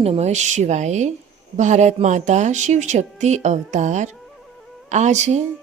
नमः शिवाय। भारत माता शिव शक्ति अवतार। आज है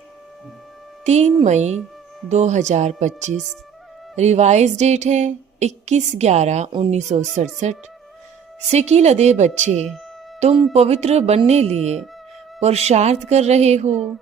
3 मई 2025। रिवाइज डेट है 21/11/1967। सिकी लदे बच्चे, तुम पवित्र बनने लिए पुरुषार्थ कर रहे हो।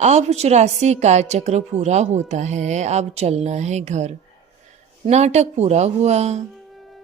अब 84 का चक्र पूरा होता है, अब चलना है घर। नाटक पूरा हुआ,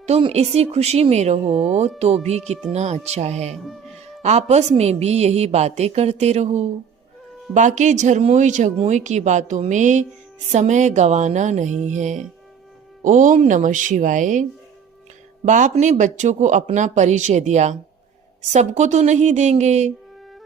तुम इसी खुशी में रहो तो भी कितना अच्छा है। आपस में भी यही बातें करते रहो। बाकी झरमुई झगमुई की बातों में समय गंवाना नहीं है। ओम नमः शिवाय। बाप ने बच्चों को अपना परिचय दिया। सबको तो नहीं देंगे,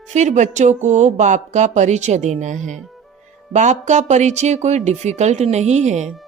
फिर बच्चों को बाप का परिचय देना है। बाप का परिचय कोई डिफिकल्ट नहीं है।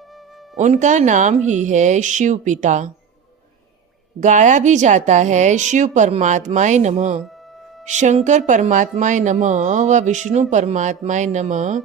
उनका नाम ही है शिव पिता। गाया भी जाता है शिव परमात्माय नमः, शंकर परमात्माय नमः व विष्णु परमात्माय नमः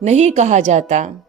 नहीं कहा जाता,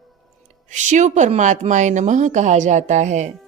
शिव परमात्माय नमः कहा जाता है।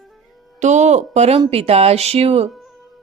तो परम पिता शिव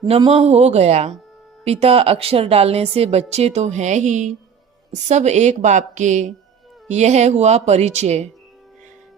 नमः हो गया। पिता अक्षर डालने से बच्चे तो हैं ही, सब एक बाप के। यह हुआ परिचय।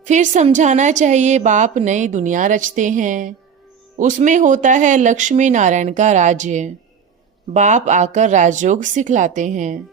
फिर समझाना चाहिए बाप नई दुनिया रचते हैं, उसमें होता है लक्ष्मी नारायण का राज्य। बाप आकर राजयोग सिखलाते हैं।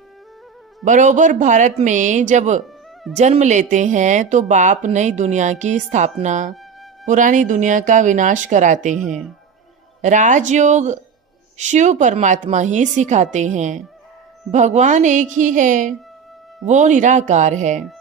बरोबर भारत में जब जन्म लेते हैं तो बाप नई दुनिया की स्थापना, पुरानी दुनिया का विनाश कराते हैं। राजयोग शिव परमात्मा ही सिखाते हैं। भगवान एक ही है, वो निराकार है।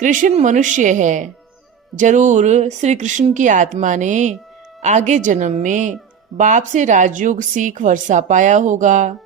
कृष्ण मनुष्य है। जरूर श्री कृष्ण की आत्मा ने आगे जन्म में बाप से राजयोग सीख वर्षा पाया होगा।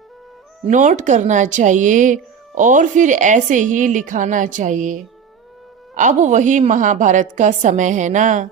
नोट करना चाहिए और फिर ऐसे ही लिखाना चाहिए। अब वही महाभारत का समय है ना।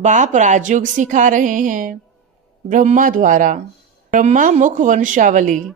बाप राजयोग सिखा रहे हैं ब्रह्मा द्वारा। ब्रह्मा मुख वंशावली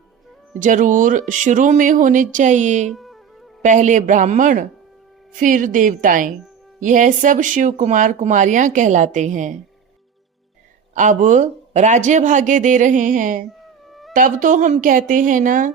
जरूर शुरू में होनी चाहिए। पहले ब्राह्मण, फिर देवताएं। यह सब शिव कुमार कुमारियां कहलाते हैं। अब राज्य भाग्य दे रहे हैं, तब तो हम कहते हैं ना,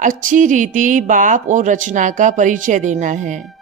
अच्छी रीति बाप और रचना का परिचय देना है।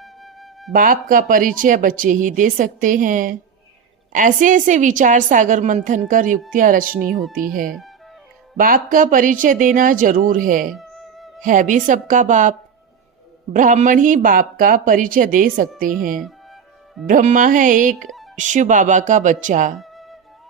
बाप का परिचय बच्चे ही दे सकते हैं। ऐसे ऐसे विचार सागर मंथन कर युक्तियां रचनी होती है। बाप का परिचय देना जरूर है भी सबका बाप। ब्राह्मण ही बाप का परिचय दे सकते हैं। ब्रह्मा है एक शिव बाबा का बच्चा।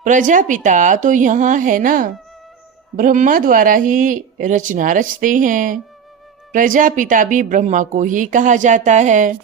प्रजापिता तो यहाँ है ना, ब्रह्मा द्वारा ही रचना रचते हैं। प्रजापिता भी ब्रह्मा को ही कहा जाता है।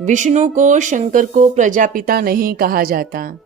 विष्णु को, शंकर को प्रजापिता नहीं कहा जाता।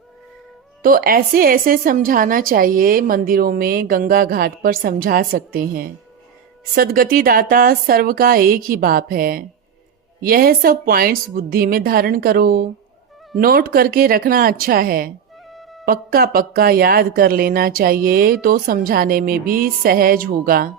तो ऐसे ऐसे समझाना चाहिए। मंदिरों में गंगा घाट पर समझा सकते हैं। सदगति दाता सर्व का एक ही बाप है। यह सब पॉइंट्स बुद्धि में धारण करो। नोट करके रखना अच्छा है। पक्का पक्का याद कर लेना चाहिए तो समझाने में भी सहज होगा।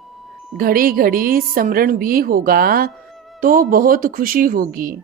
घड़ी घड़ी स्मरण भी होगा तो बहुत खुशी होगी।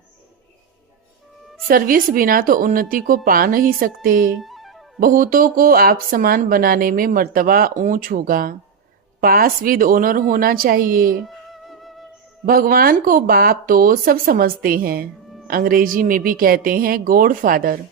सर्विस बिना तो उन्नति को पा नहीं सकते। बहुतों को आप समान बनाने में मर्तबा ऊंच होगा। पास विद ओनर होना चाहिए। भगवान को बाप तो सब समझते हैं। अंग्रेजी में भी कहते हैं गॉड फादर।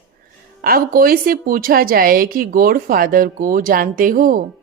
अब कोई से पूछा जाए कि गॉड फादर को जानते हो,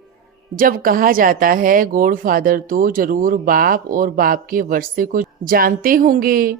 जब कहा जाता है गॉड फादर तो जरूर बाप और बाप के वर्षे को जानते होंगे।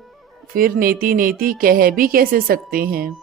फिर नेति नेति कह भी कैसे सकते हैं।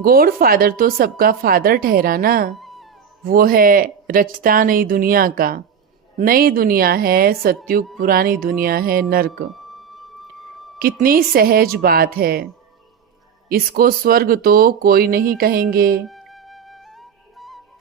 गॉड फादर तो सबका फादर ठहरा ना। वो है रचता नई दुनिया का। नई दुनिया है सतयुग, पुरानी दुनिया है नर्क। कितनी सहज बात है। इसको स्वर्ग तो कोई नहीं कहेंगे।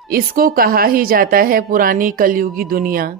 इसको कहा ही जाता है पुरानी कलयुगी दुनिया।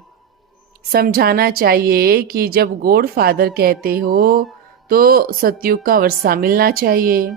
समझाना चाहिए कि जब गॉड फादर कहते हो तो सतयुग का वर्षा मिलना चाहिए।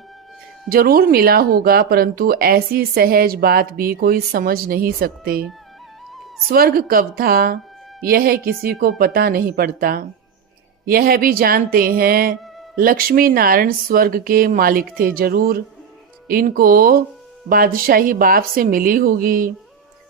जरूर मिला होगा, परंतु ऐसी सहज बात भी कोई समझ नहीं सकते। स्वर्ग कब था यह किसी को पता नहीं पड़ता। यह भी जानते हैं लक्ष्मी नारायण स्वर्ग के मालिक थे। जरूर इनको बादशाही बाप से मिली होगी।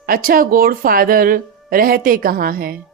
अच्छा, गॉड फादर रहते कहाँ हैं?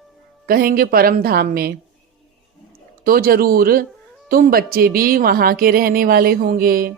कहेंगे परम धाम में। तो जरूर तुम बच्चे भी वहां के रहने वाले होंगे।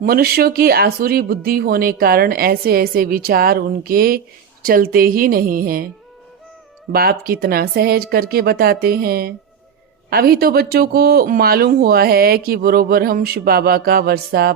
मनुष्यों की आसुरी बुद्धि होने कारण ऐसे ऐसे विचार उनके चलते ही नहीं हैं। बाप कितना सहज करके बताते हैं। अभी तो बच्चों को मालूम हुआ है कि बरोबर हम शिव बाबा का वर्षा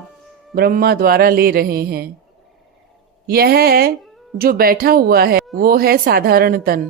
ब्रह्मा द्वारा ले रहे हैं। यह जो बैठा हुआ है वो है साधारण तन।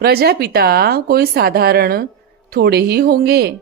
प्रजापिता कोई साधारण थोड़े ही होंगे।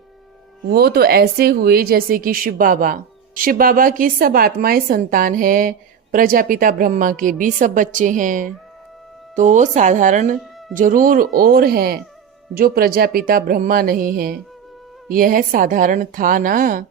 वो तो ऐसे हुए जैसे कि शिव बाबा की सब आत्माएं संतान है। प्रजापिता ब्रह्मा के भी सब बच्चे हैं। तो साधारण जरूर और हैं जो प्रजापिता ब्रह्मा नहीं है। यह साधारण था ना,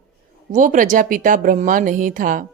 वो प्रजापिता ब्रह्मा नहीं था।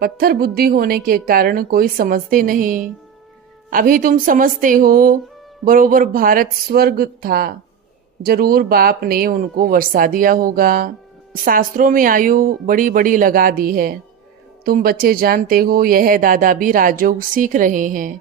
पत्थर बुद्धि होने के कारण कोई समझते नहीं। अभी तुम समझते हो। बरोबर भारत स्वर्ग था। जरूर बाप ने उनको वर्षा दिया होगा। शास्त्रों में आयु बड़ी बड़ी लगा दी है। तुम बच्चे जानते हो यह दादा भी राजयोग सीख रहे हैं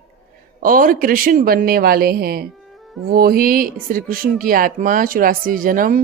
और कृष्ण बनने वाले हैं। वो ही श्री कृष्ण की आत्मा 84 जन्म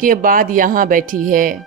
के बाद यहाँ बैठी है।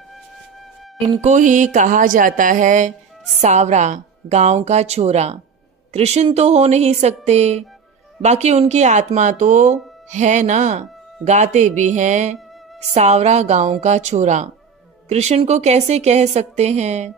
इनको ही कहा जाता है सावरा, गांव का छोरा। कृष्ण तो हो नहीं सकते, बाकी उनकी आत्मा तो है ना, गाते भी हैं सावरा गांव का छोरा। कृष्ण को कैसे कह सकते हैं?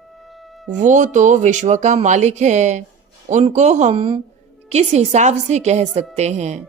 वो तो विश्व का मालिक है। उनको हम किस हिसाब से कह सकते हैं?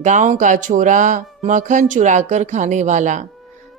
गांव का छोरा, मक्खन चुराकर खाने वाला।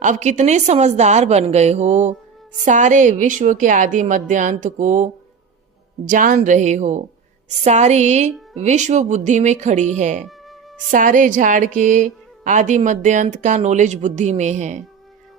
अब कितने समझदार बन गए हो। सारे विश्व के आदि मध्य अंत को जान रहे हो। सारी विश्व बुद्धि में खड़ी है। सारे झाड़ के आदि मध्य अंत का नॉलेज बुद्धि में है।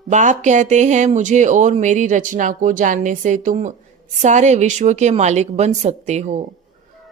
बाप कहते हैं मुझे और मेरी रचना को जानने से तुम सारे विश्व के मालिक बन सकते हो।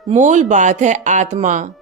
मूल बात है आत्मा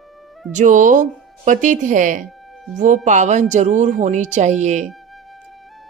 जो पतित है वो पावन जरूर होनी चाहिए।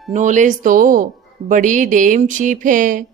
नॉलेज तो बड़ी डेम चीप है।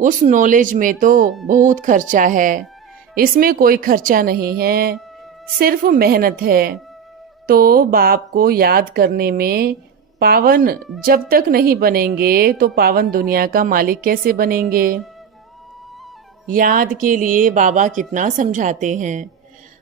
उस नॉलेज में तो बहुत खर्चा है। इसमें कोई खर्चा नहीं है, सिर्फ मेहनत है। तो बाप को याद करने में पावन जब तक नहीं बनेंगे तो पावन दुनिया का मालिक कैसे बनेंगे? याद के लिए बाबा कितना समझाते हैं।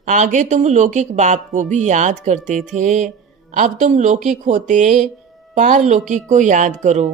आगे तुम लौकिक बाप को भी याद करते थे, अब तुम लौकिक होते पारलौकिक को याद करो।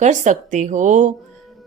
कर सकते हो।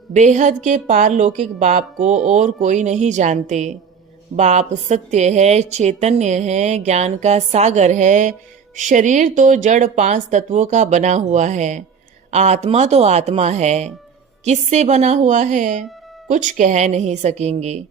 बेहद के पारलौकिक बाप को और कोई नहीं जानते। बाप सत्य है, चैतन्य है, ज्ञान का सागर है। शरीर तो जड़ 5 तत्वों का बना हुआ है। आत्मा तो आत्मा है। किससे बना हुआ है कुछ कह नहीं सकेंगे।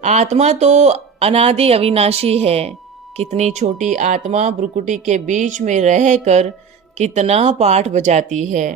आत्मा तो अनादि अविनाशी है। कितनी छोटी आत्मा ब्रुकुटी के बीच में रहकर कितना पाठ बजाती है।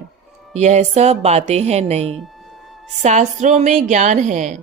यह सब बातें हैं नहीं। शास्त्रों में ज्ञान है।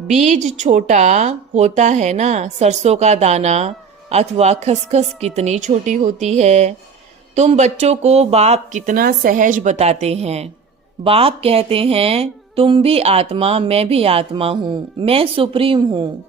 बीज छोटा होता है ना, सरसों का दाना अथवा खसखस कितनी छोटी होती है। तुम बच्चों को बाप कितना सहज बताते हैं। बाप कहते हैं तुम भी आत्मा, मैं भी आत्मा हूँ, मैं सुप्रीम हूँ।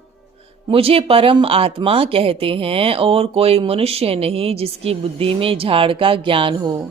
मुझे परम आत्मा कहते हैं और कोई मनुष्य नहीं जिसकी बुद्धि में झाड़ का ज्ञान हो।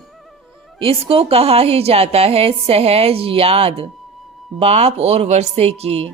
इसको कहा ही जाता है सहज याद बाप और वर्षे की।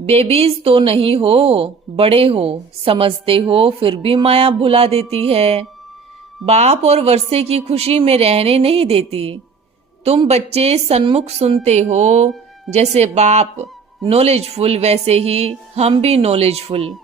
बेबीज तो नहीं हो, बड़े हो, समझते हो, फिर भी माया भुला देती है। बाप और वर्षे की खुशी में रहने नहीं देती। तुम बच्चे सन्मुख सुनते हो, जैसे बाप नॉलेजफुल वैसे ही हम भी नॉलेजफुल।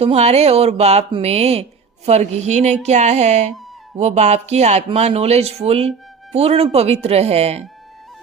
तुम्हारे और बाप में फर्क ही न क्या है। वो बाप की आत्मा नॉलेजफुल पूर्ण पवित्र है।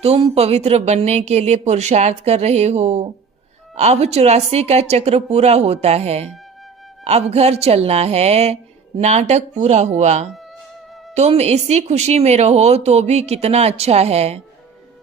तुम पवित्र बनने के लिए पुरुषार्थ कर रहे हो। अब 84 का चक्र पूरा होता है। अब घर चलना है। नाटक पूरा हुआ। तुम इसी खुशी में रहो तो भी कितना अच्छा है।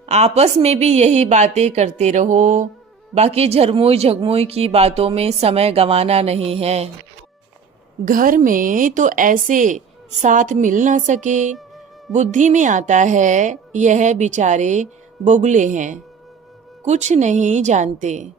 आपस में भी यही बातें करते रहो। बाकी झरमुई झगमुई की बातों में समय गंवाना नहीं है। घर में तो ऐसे साथ मिल ना सके। बुद्धि में आता है यह बेचारे बोगले हैं, कुछ नहीं जानते।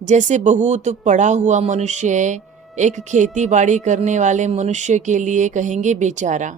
जैसे बहुत पढ़ा हुआ मनुष्य एक खेती बाड़ी करने वाले मनुष्य के लिए कहेंगे बेचारा।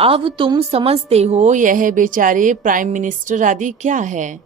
अब तुम समझते हो यह बेचारे प्राइम मिनिस्टर आदि क्या है।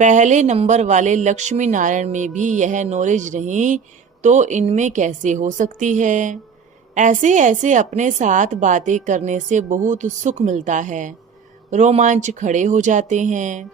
पहले नंबर वाले लक्ष्मी नारायण में भी यह नॉलेज नहीं तो इनमें कैसे हो सकती है। ऐसे ऐसे अपने साथ बातें करने से बहुत सुख मिलता है, रोमांच खड़े हो जाते हैं।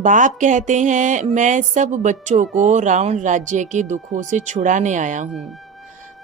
बाप कहते हैं मैं सब बच्चों को रावण राज्य के दुखों से छुड़ाने आया हूँ।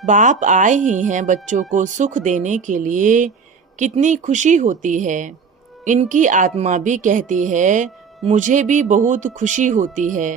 बाप आए ही हैं बच्चों को सुख देने के लिए। कितनी खुशी होती है। इनकी आत्मा भी कहती है मुझे भी बहुत खुशी होती है।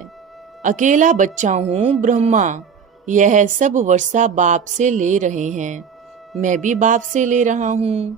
अकेला बच्चा हूँ ब्रह्मा, यह सब वर्षा बाप से ले रहे हैं, मैं भी बाप से ले रहा हूँ।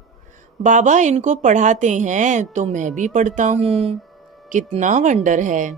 बाबा इनको पढ़ाते हैं तो मैं भी पढ़ता हूँ। कितना वंडर है।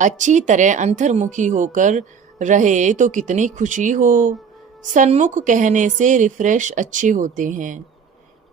अच्छी तरह अंतर्मुखी होकर रहे तो कितनी खुशी हो। सन्मुख कहने से रिफ्रेश अच्छे होते हैं।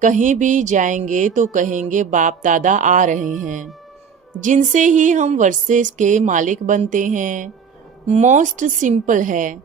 कहीं भी जाएंगे तो कहेंगे बाप दादा आ रहे हैं, जिनसे ही हम वर्सेस के मालिक बनते हैं। मोस्ट सिंपल है।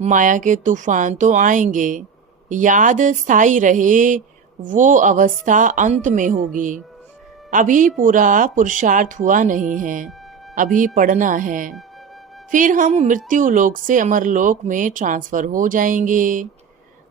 माया के तूफान तो आएंगे, याद स्थायी रहे वो अवस्था अंत में होगी। अभी पूरा पुरुषार्थ हुआ नहीं है, अभी पढ़ना है। फिर हम मृत्यु लोक से अमर लोक में ट्रांसफर हो जाएंगे।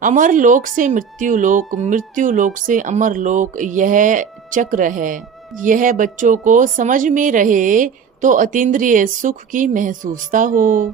अमर लोक से मृत्यु लोक, मृत्यु लोक से अमर लोक, यह चक्र है। यह बच्चों को समझ में रहे तो अतीन्द्रिय सुख की महसूसता हो।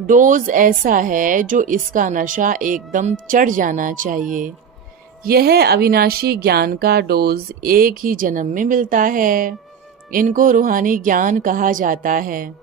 डोज ऐसा है जो इसका नशा एकदम चढ़ जाना चाहिए। यह अविनाशी ज्ञान का डोज एक ही जन्म में मिलता है। इनको रूहानी ज्ञान कहा जाता है।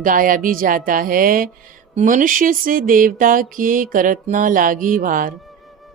गाया भी जाता है मनुष्य से देवता के करत न लागी वार।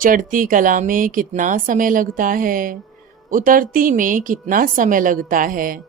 चढ़ती कला में कितना समय लगता है, उतरती में कितना समय लगता है।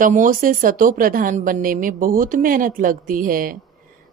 तमो से सतो प्रधान बनने में बहुत मेहनत लगती है।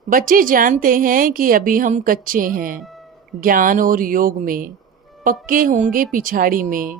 बच्चे जानते हैं कि अभी हम कच्चे हैं ज्ञान और योग में, पक्के होंगे पिछाड़ी में।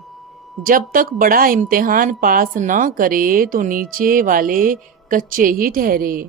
जब तक बड़ा इम्तिहान पास न करे तो नीचे वाले कच्चे ही ठहरे।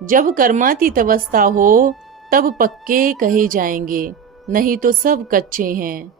जब कर्मातीत अवस्था हो तब पक्के कहे जाएंगे, नहीं तो सब कच्चे हैं।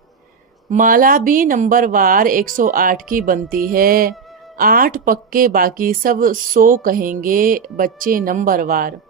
माला भी नंबरवार 108 की बनती है। 8 पक्के, बाकी सब 100 कहेंगे बच्चे नंबरवार।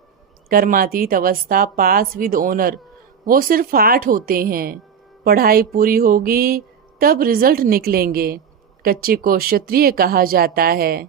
कर्मातीत अवस्था पास विद ऑनर, वो सिर्फ 8 होते हैं। पढ़ाई पूरी होगी तब रिजल्ट निकलेंगे। कच्चे को क्षत्रिय कहा जाता है।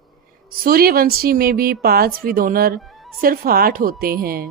सूर्यवंशी में भी पास विद ऑनर सिर्फ 8 होते हैं।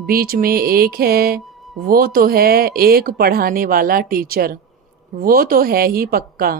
बीच में एक है, वो तो है एक पढ़ाने वाला टीचर, वो तो है ही पक्का।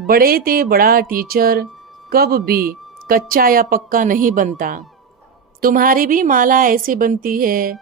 बड़े ते बड़ा टीचर कब भी कच्चा या पक्का नहीं बनता। तुम्हारी भी माला ऐसे बनती है।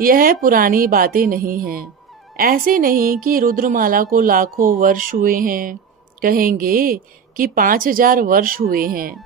यह पुरानी बातें नहीं हैं। ऐसे नहीं कि रुद्रमाला को लाखों वर्ष हुए हैं, कहेंगे कि 5000 वर्ष हुए हैं।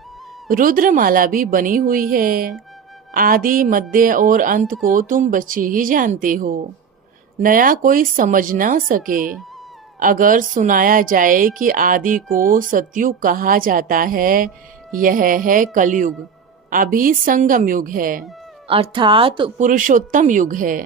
रुद्रमाला भी बनी हुई है। आदि मध्य और अंत को तुम बच्चे ही जानते हो। नया कोई समझ ना सके। अगर सुनाया जाए कि आदि को सतयुग कहा जाता है, यह है कलयुग। अभी संगम युग है, अर्थात पुरुषोत्तम युग है।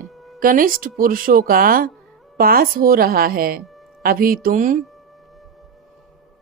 कनिष्ठ पुरुषों का पास हो रहा है। अभी तुम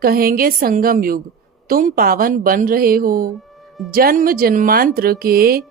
कहेंगे संगम युग। तुम पावन बन रहे हो। जन्म जन्मांतर के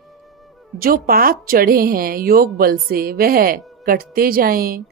जो पाप चढ़े हैं योग बल से, वह कटते जाएं,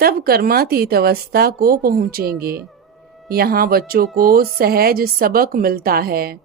तब कर्मातीत अवस्था को पहुंचेंगे। यहाँ बच्चों को सहज सबक मिलता है।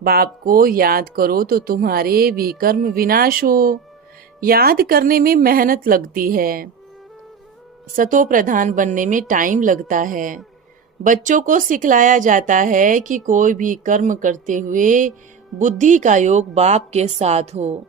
बाप को याद करो तो तुम्हारे विकर्म विनाश हो। याद करने में मेहनत लगती है। सतो प्रधान बनने में टाइम लगता है। बच्चों को सिखलाया जाता है कि कोई भी कर्म करते हुए बुद्धि का योग बाप के साथ हो।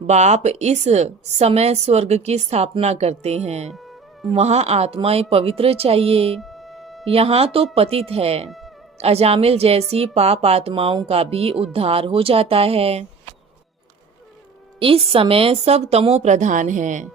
बाप इस समय स्वर्ग की स्थापना करते हैं। वहाँ आत्माएं पवित्र चाहिए। यहाँ तो पतित है। अजामिल जैसी पाप आत्माओं का भी उद्धार हो जाता है। इस समय सब तमो प्रधान हैं।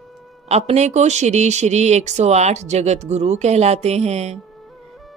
अपने को श्री श्री 108 जगत गुरु कहलाते हैं।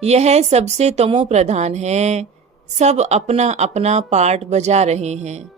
यह सबसे तमो प्रधान है। सब अपना अपना पार्ट बजा रहे हैं।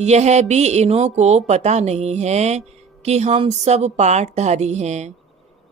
यह भी इन्हों को पता नहीं है कि हम सब पाठधारी हैं।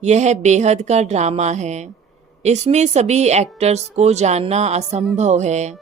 यह बेहद का ड्रामा है। इसमें सभी एक्टर्स को जानना असंभव है।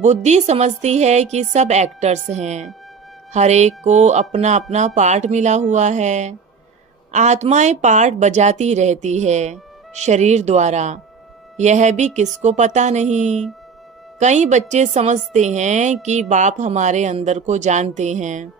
बुद्धि समझती है कि सब एक्टर्स हैं। हर एक को अपना अपना पार्ट मिला हुआ है। आत्माएं पार्ट बजाती रहती है शरीर द्वारा। यह भी किसको पता नहीं। कई बच्चे समझते हैं कि बाप हमारे अंदर को जानते हैं।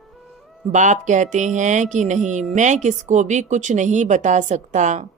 बाप कहते हैं कि नहीं, मैं किसको भी कुछ नहीं बता सकता।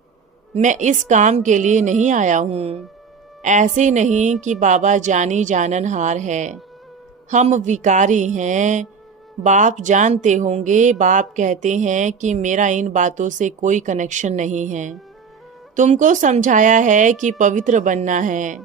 मैं इस काम के लिए नहीं आया हूँ। ऐसे नहीं कि बाबा जानी जाननहार है। हम विकारी हैं। बाप जानते होंगे। बाप कहते हैं कि मेरा इन बातों से कोई कनेक्शन नहीं है। तुमको समझाया है कि पवित्र बनना है।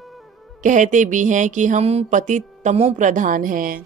कहते भी हैं कि हम पतित तमो प्रधान हैं।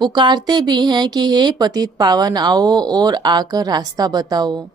पुकारते भी हैं कि हे पतित पावन आओ और आकर रास्ता बताओ।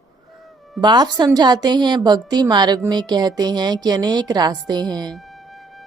बाप समझाते हैं भक्ति मार्ग में कहते हैं कि अनेक रास्ते हैं।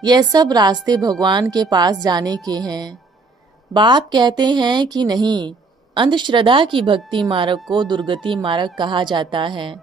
यह सब रास्ते भगवान के पास जाने के हैं। बाप कहते हैं कि नहीं, अंधश्रद्धा की भक्ति मार्ग को दुर्गति मार्ग कहा जाता है।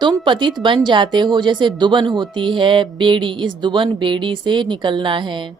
तुम पतित बन जाते हो जैसे दुबन होती है बेड़ी, इस दुबन बेड़ी से निकलना है।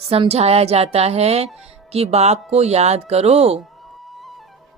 समझाया जाता है कि बाप को याद करो,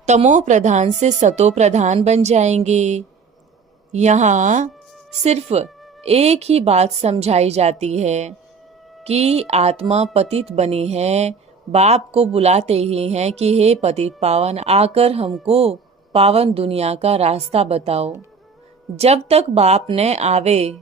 तमो प्रधान से सतो प्रधान बन जाएंगे। यहाँ सिर्फ एक ही बात समझाई जाती है कि आत्मा पतित बनी है। बाप को बुलाते ही हैं कि हे पतित पावन, आकर हमको पावन दुनिया का रास्ता बताओ। जब तक बाप न आवे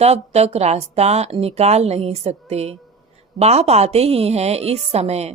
तब तक रास्ता निकाल नहीं सकते। बाप आते ही हैं इस समय।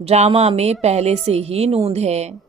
ड्रामा में पहले से ही नूंद है।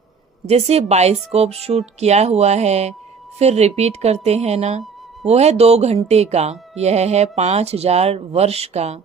जैसे बाइस्कोप शूट किया हुआ है फिर रिपीट करते हैं ना, वो है 2 घंटे का, यह है 5000 वर्ष का।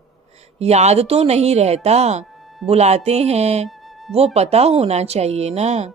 याद तो नहीं रहता, बुलाते हैं, वो पता होना चाहिए ना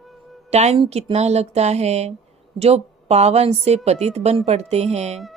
टाइम कितना लगता है। जो पावन से पतित बन पड़ते हैं।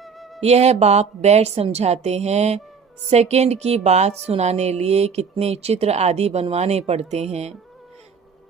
यह बाप बैठ समझाते हैं। सेकंड की बात सुनाने लिए कितने चित्र आदि बनवाने पड़ते हैं।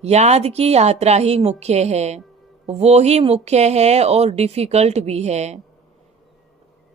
याद की यात्रा ही मुख्य है। वो ही मुख्य है और डिफिकल्ट भी है।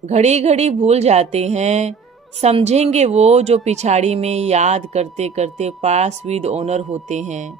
घड़ी घड़ी भूल जाते हैं। समझेंगे वो जो पिछाड़ी में याद करते करते पास विद ओनर होते हैं।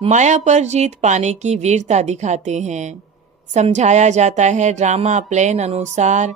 माया पर जीत पाने की वीरता दिखाते हैं। समझाया जाता है ड्रामा प्लान अनुसार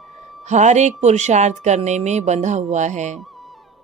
हर एक पुरुषार्थ करने में बंधा हुआ है।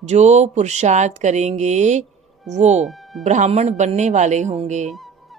जो पुरुषार्थ करेंगे वो ब्राह्मण बनने वाले होंगे।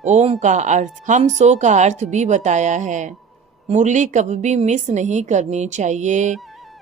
ओम का अर्थ, हम सो का अर्थ भी बताया है। मुरली कभी भी मिस नहीं करनी चाहिए।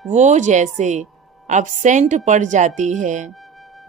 वो जैसे अब्सेंट पड़ जाती है।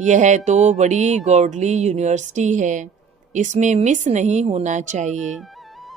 यह तो बड़ी गॉडली यूनिवर्सिटी है, इसमें मिस नहीं होना चाहिए।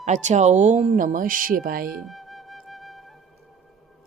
अच्छा, ओम नमः शिवाय।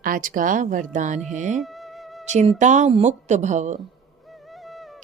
आज का वरदान है चिंता मुक्त भव।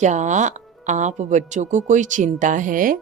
क्या आप बच्चों को कोई चिंता है?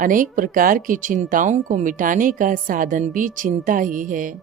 अनेक प्रकार की चिंताओं को मिटाने का साधन भी चिंता ही है।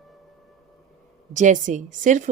जैसे सिर्फ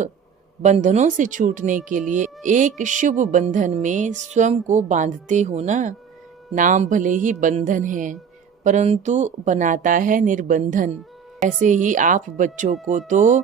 बंधनों से छूटने के लिए एक शुभ बंधन में स्वयं को बांधते हो ना। नाम भले ही बंधन है परंतु बनाता है निर्बंधन। ऐसे ही आप बच्चों को तो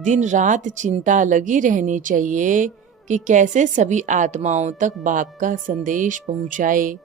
दिन रात चिंता लगी रहनी चाहिए कि कैसे सभी आत्माओं तक बाप का संदेश पहुंचाए,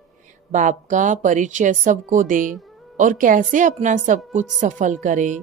बाप का परिचय सबको दे और कैसे अपना सब कुछ सफल करे।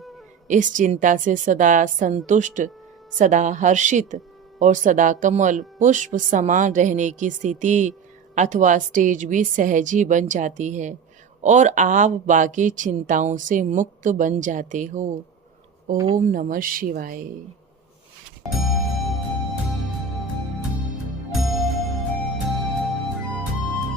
इस चिंता से सदा संतुष्ट, सदा हर्षित और सदा कमल पुष्प समान रहने की स्थिति अथवा स्टेज भी सहज ही बन जाती है और आप बाकी चिंताओं से मुक्त बन जाते हो। ओम नमः शिवाय।